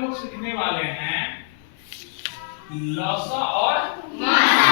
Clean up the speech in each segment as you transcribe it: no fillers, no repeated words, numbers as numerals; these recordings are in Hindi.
हम लोग सीखने वाले हैं लसा और मसा,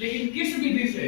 लेकिन किस विधि से?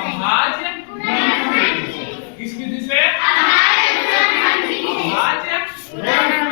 अभाज्य किस विधि से? अभाज्य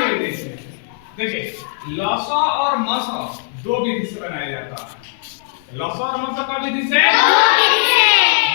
विधि से। देखिए लसा और मसा दो विधि से बनाया जाता है। लसा और मसा का विधि से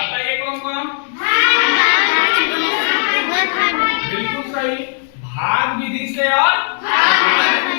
बताइए कौन कौन? बिल्कुल सही, भाग विधि से और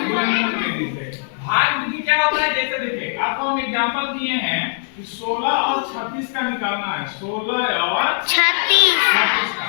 गुणनखंड विधि से। भाग विधि क्या होता है? जैसे देखिए आपको हम एग्जांपल दिए हैं कि 16 और 36 का निकालना है। 16 और 36 का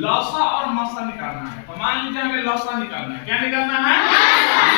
लसा और मसा निकालना है। तो मान लीजिए हमें लसा निकालना है। क्या निकालना है?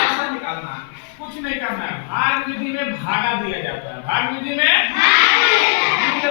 लसा निकालना है। कुछ नहीं करना है, भाग विधि में भागा दिया जाता है। भाग विधि में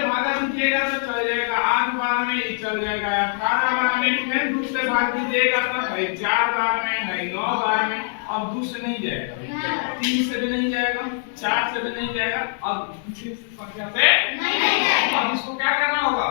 भागा दीजिएगा तो चल जाएगा 8 बार में, ये चल जाएगा 18 बार में। फिर दूसरे भाग दीजिएगा तो है 4 बार में, है 9 बार में। अब 2 से नहीं जाएगा, 3 से भी नहीं जाएगा, 4 से भी नहीं जाएगा, अब किसी संख्या से नहीं जाएगा। अब इसको क्या करना होगा?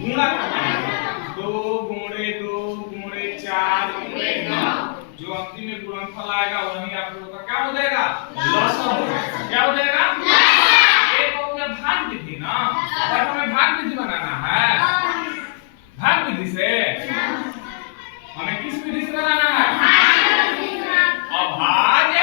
गुणा करना होगा। 2 गुणे 2 गुणे 4 गुणे 9, जो अंतिम में गुणनफल आएगा वही आप लोगों का क्या हो जाएगा? लसा हो जाएगा। क्या हो जाएगा? एक हो गया भाग विधि ना, और हमें भाग विधि बनाना है। भाग विधि से हमें किस विधि से बनाना है? अभाज्य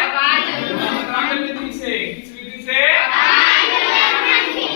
गुणनखंड विधि से। किस विधि से?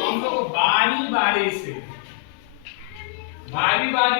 हम लोग बारी बारी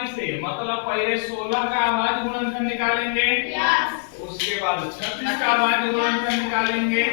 से मतलब पहले 16 का अभाज्य गुणनखंड निकालेंगे, उसके बाद 36 का अभाज्य गुणनखंड निकालेंगे,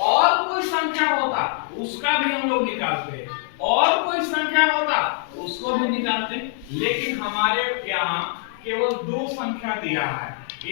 और कोई संख्या होता उसका भी हम लोग निकालते हैं, और कोई संख्या होता उसको भी निकालते हैं। लेकिन हमारे यहाँ केवल 2 संख्या दिया है,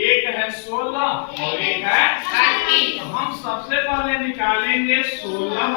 एक है 16 और एक है 36। तो हम सबसे पहले निकालेंगे 16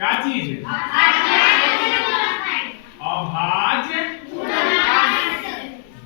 का चीज अभाज्य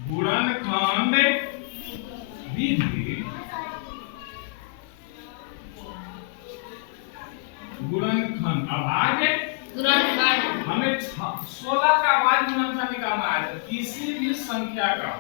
गुणनखंड विधि। गुणनखंड अभाज्य गुणनखंड हमें 16 का अभाज्य गुणनखंड निकालना है। तो किसी भी संख्या का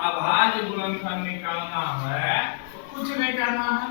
अभाज्य गुणनखंड निकालना है, कुछ नहीं करना है।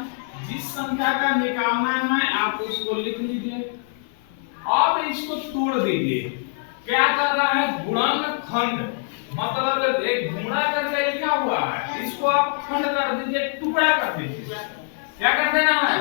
जिस संख्या का निकालना है आप उसको लिख लीजिए, अब इसको तोड़ दीजिए। क्या कर रहा है? गुणनखंड मतलब एक गुणा करके लिखा हुआ है, इसको आप खंड कर दीजिए, टुकड़ा कर दीजिए। क्या कर देना है?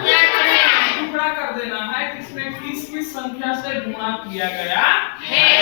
टुकड़ा कर देना है। किसमें किस किस संख्या से गुणा किया गया है?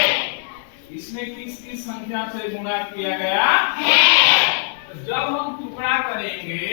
इसमें किस किस संख्या से गुणा किया गया है? तो जब हम टुकड़ा करेंगे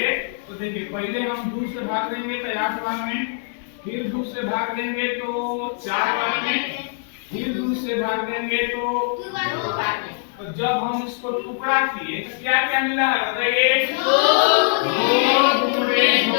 तो देखिए पहले हम 2 से भाग देंगे तो 8 बार में, फिर 2 से भाग देंगे तो 4 बार में, फिर 2 से भाग देंगे तो 2 बार में। तो जब हम इसको टुकड़ा किए तो क्या क्या मिला है बताइए? 2 गुणे 2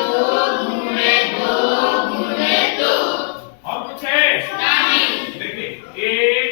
और कुछ है नहीं। देखिए 1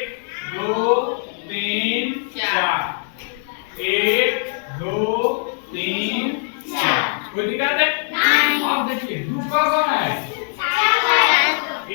2 3 4, 1 2 3 4, कोई दिक्कत है? नहीं। अब देखिए 2 का कौन है?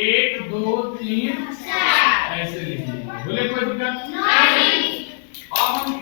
1 2 3 4 ऐसे लिखिए, बोले कोई दिक्कत नहीं। अब हम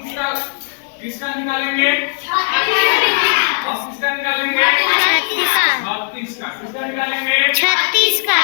किसका निकालेंगे? 36 अब किसका निकालेंगे? 36 का। किसका निकालेंगे? 36 का।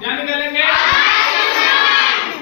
क्या निकालेंगे?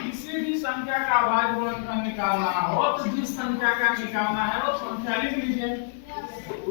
किसी भी संख्या का अभाज्य गुणनखंड निकालना हो तो जिस संख्या का निकालना है वो संख्या लिख लीजिए,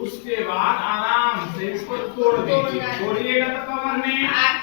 उसके बाद आराम से इसको तोड़ दीजिए। तोड़िएगा तो कमर में 8,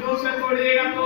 2 से तोड़िएगा तो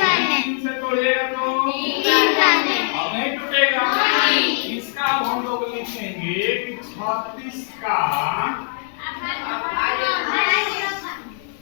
3 से तोड़िएगा तो 3, अब नहीं टूटेगा। इसका हम लोग लिखेंगे कि 36 का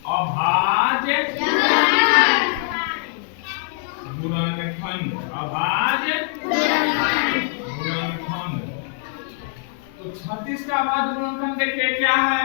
अभाज्य गुणनखंड। अभाज्य गुणनखंड। तो 36 का अभाज्य गुणनखंड देखिए क्या है?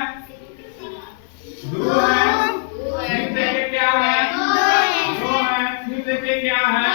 2 है, फिर देखिए क्या है? 2 है, फिर देखिए क्या है?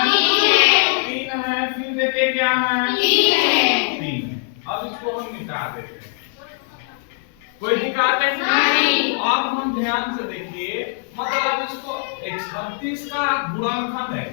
3 है, फिर देखिए क्या है? 3। अब इसको हम मिटा देते हैं, कोई दिक्कत नहीं। अब हम ध्यान से देखिए, मतलब इसको 36 का गुणनखंड है,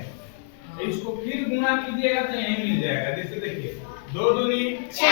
इसको फिर गुणा कीजिएगा तो यही मिल जाएगा। जैसे देखिए 2 दूनी 4,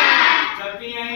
4 तियां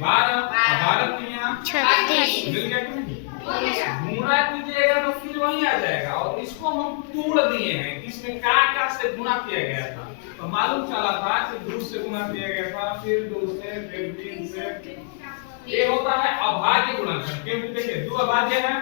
12, 12 तियां 36, मिल गया कि नहीं? गुणा कीजिएगा तो फिर वही आ जाएगा। और इसको हम तोड़ दिए हैं, इसमें का से गुणा किया गया था, तो मालूम चला था कि 2 से गुणा किया गया था, फिर 2 से, फिर 3 से। ये होता है अभाज्य गुणनखंड। क्योंकि देखिए 2 अभाज्य है,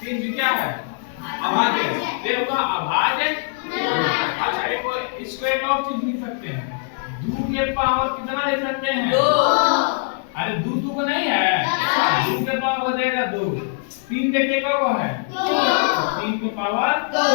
3 भी क्या है? अभाज्य है। ये होगा अभाज्य। अच्छा, इसको एक और चीज लिख सकते हैं, 2 के पावर कितना लिख सकते हैं? 2। अरे 2 को नहीं है, 2 के पावर हो जाएगा 2। 3 देखिए कब है? 3 के पावर 2।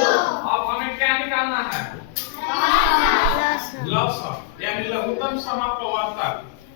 अब हमें क्या निकालना है? लसम, यानी लघुत्तम समापवर्तक।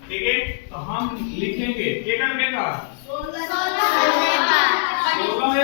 ठीक है, तो हम लिखेंगे क्या करने का? 16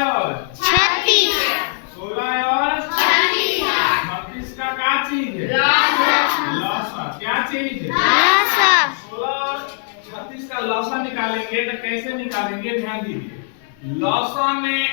और 36, 16 और 36 का क्या चीज है? लसा। क्या चीज है? लसा। 16 और 36 का लसा निकालेंगे तो कैसे निकालेंगे? ध्यान दीजिए, लसा में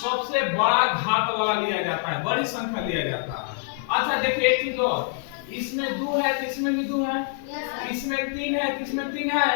सबसे बड़ा घात वाला लिया जाता है, बड़ी संख्या लिया जाता है। अच्छा देखिए एक चीज और, इसमें 2 है तो इसमें भी 2 है, इसमें 3 है तो इसमें 3 है।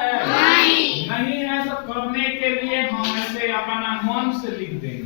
नहीं है तो करने के लिए हम ऐसे अपना मन से लिख देंगे,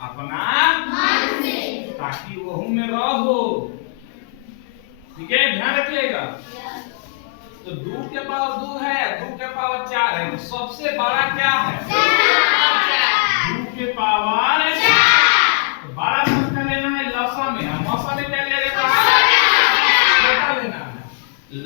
अपना मन से, ताकि वह में रहो। ठीक है, ध्यान रखिएगा। तो 2 के पावर 2 है, 2 के पावर 4 है, तो सबसे बड़ा क्या है? 2 के पावर 4। तो बड़ा संख्या लेना है लसा में। मसा में क्या लिया जाता है? छोटा लेना है।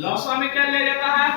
लसा में क्या लिया जाता है?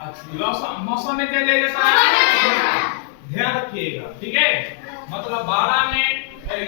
अच्छा, लसा मसा में क्या लिया जाता है? ध्यान रखिएगा। ठीक है, मतलब 12 में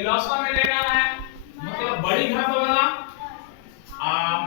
लसा में लेना है, मतलब बड़ी घात वाला,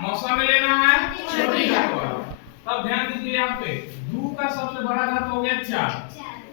मौसा में लेना है छोटी घात वाला। तब ध्यान दीजिए यहाँ पे 2 का सबसे बड़ा घात हो गया 4,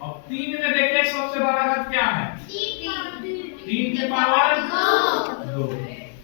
और 3 में देखिए सबसे बड़ा घात क्या है? 3 के पावर 2।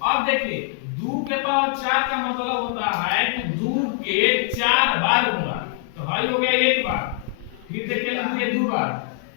अब देखिए 2 के पावर 4 का मतलब होता है कि 2 के 4 बार गुणा, तो हाई हो गया 1 बार, फिर देखिए 2 बार,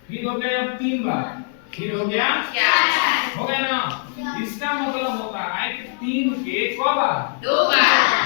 फिर हो गया 3 बार, फिर हो गया 4, हो गया ना? इसका मतलब होता है कि 3 के क बार? 2 बार।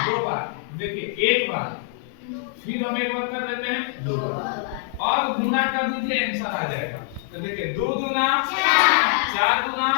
2 बार। देखिए 1 बार, फिर हम एक बार कर देते हैं 2 बार, और गुणा कर दीजिए, आंसर आ जाएगा। तो देखिए 2 दूना 4 दूना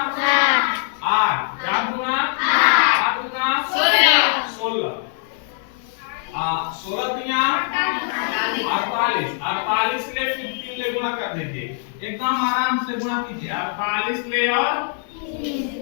8, 4 दूना 8 दूना 16, 16 तियां 48, 48 ले फिर 3 ले गुणा कर दीजिए, एकदम आराम से गुणा कीजिए। 48 ले और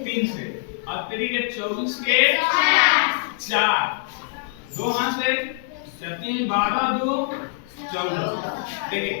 3 से, और 3 के 24 के 4, 2 हाथ से 3 12 2 14। देखिए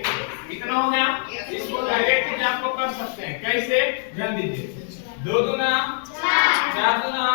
कितना हो गया? इसको डायरेक्ट भी आप लोग कर सकते हैं। कैसे? ध्यान दीजिए, 2 दूना 4 दूना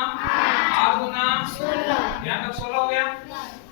8 दूना 16, यहाँ तक 16 हो गया।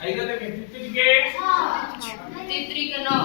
इधर देखिए 53 के 9,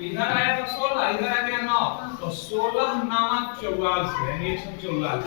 इधर आया तो 16, इधर आ गया 9, तो 16 नामक 44 यानी 144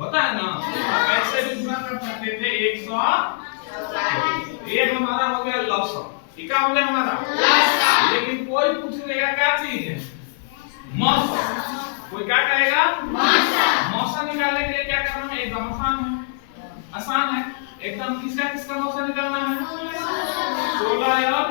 होता है ना? आप ऐसे भी गुणा कर सकते थे 100। ये हमारा हो गया लसम। ठीक है, हो गया हमारा लसम। लेकिन कोई पूछ लेगा क्या चीज है? मौसा। कोई क्या कहेगा? मौसा। मौसा निकालने के लिए क्या करना है? एकदम आसान है, आसान है एकदम। किसका किसका मौसा निकालना है? 16 और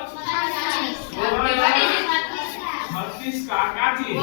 36 का चीज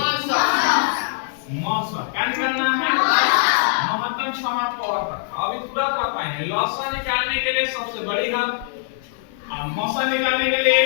मौसा। क्या निकालना है? महत्तम समापवर्तक। अभी तुरंत आप आएंगे। लसा निकालने के लिए सबसे बड़ी घात, मौसा निकालने के लिए,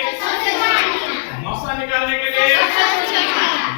मौसा निकालने के लिए,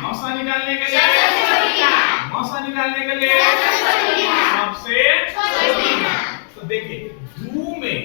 मौसा निकालने के लिए, मौसा निकालने के लिए सबसे छोटी घात। तो देखिए 2 में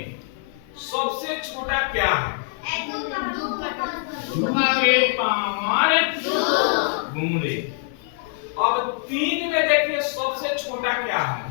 सबसे छोटा क्या है? 2 के पावर 2 गुणे। अब 3 में देखिए सबसे छोटा क्या है?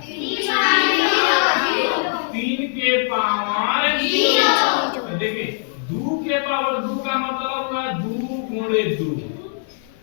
3 के पावर 0। तो देखिए 2 के पावर 2 का मतलब हुआ 2 गुणे 2,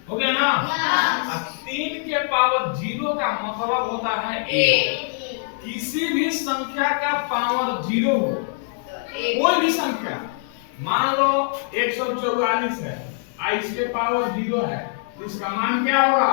हो गया ना? 3 के पावर 0 का मतलब होता है 1। किसी भी संख्या का पावर 0 हो, कोई भी संख्या, मान लो 144 है, इसके पावर 0 है, तो इसका मान क्या होगा?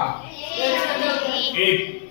1।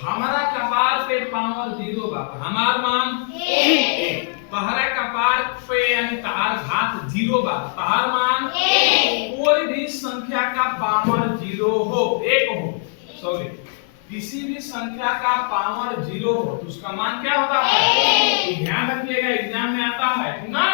हमारा कपार पे पावर 0 बा, हमार मान 1। तहरा कपार पे यानी तहार घात 0 बा, तहार मान 1। कोई भी संख्या का पावर 0 हो, 1 हो, सॉरी, किसी भी संख्या का पावर 0 हो तो उसका मान क्या होता है? ध्यान रखिएगा, एग्जाम में आता है ना,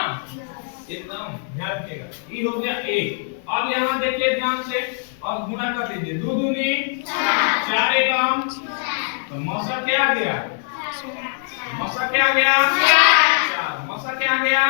एकदम ध्यान रखिएगा। ये हो गया 1। अब यहाँ देखिए ध्यान से और गुणा कर दीजिए। 2 दूनी 4, 1 तो मौसा क्या आ गया? मौसा क्या आ गया? 4। मौसा क्या आ गया?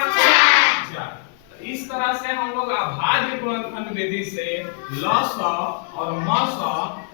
4। इस तरह से हम लोग अभाज्य गुणनखंड विधि से लसा और मसा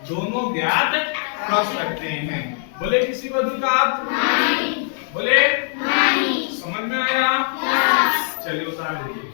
दोनों ज्ञात कर सकते हैं। बोले किसी को दिक्कत? नहीं। बोले नहीं। समझ में आया? चलिए उतार लीजिए।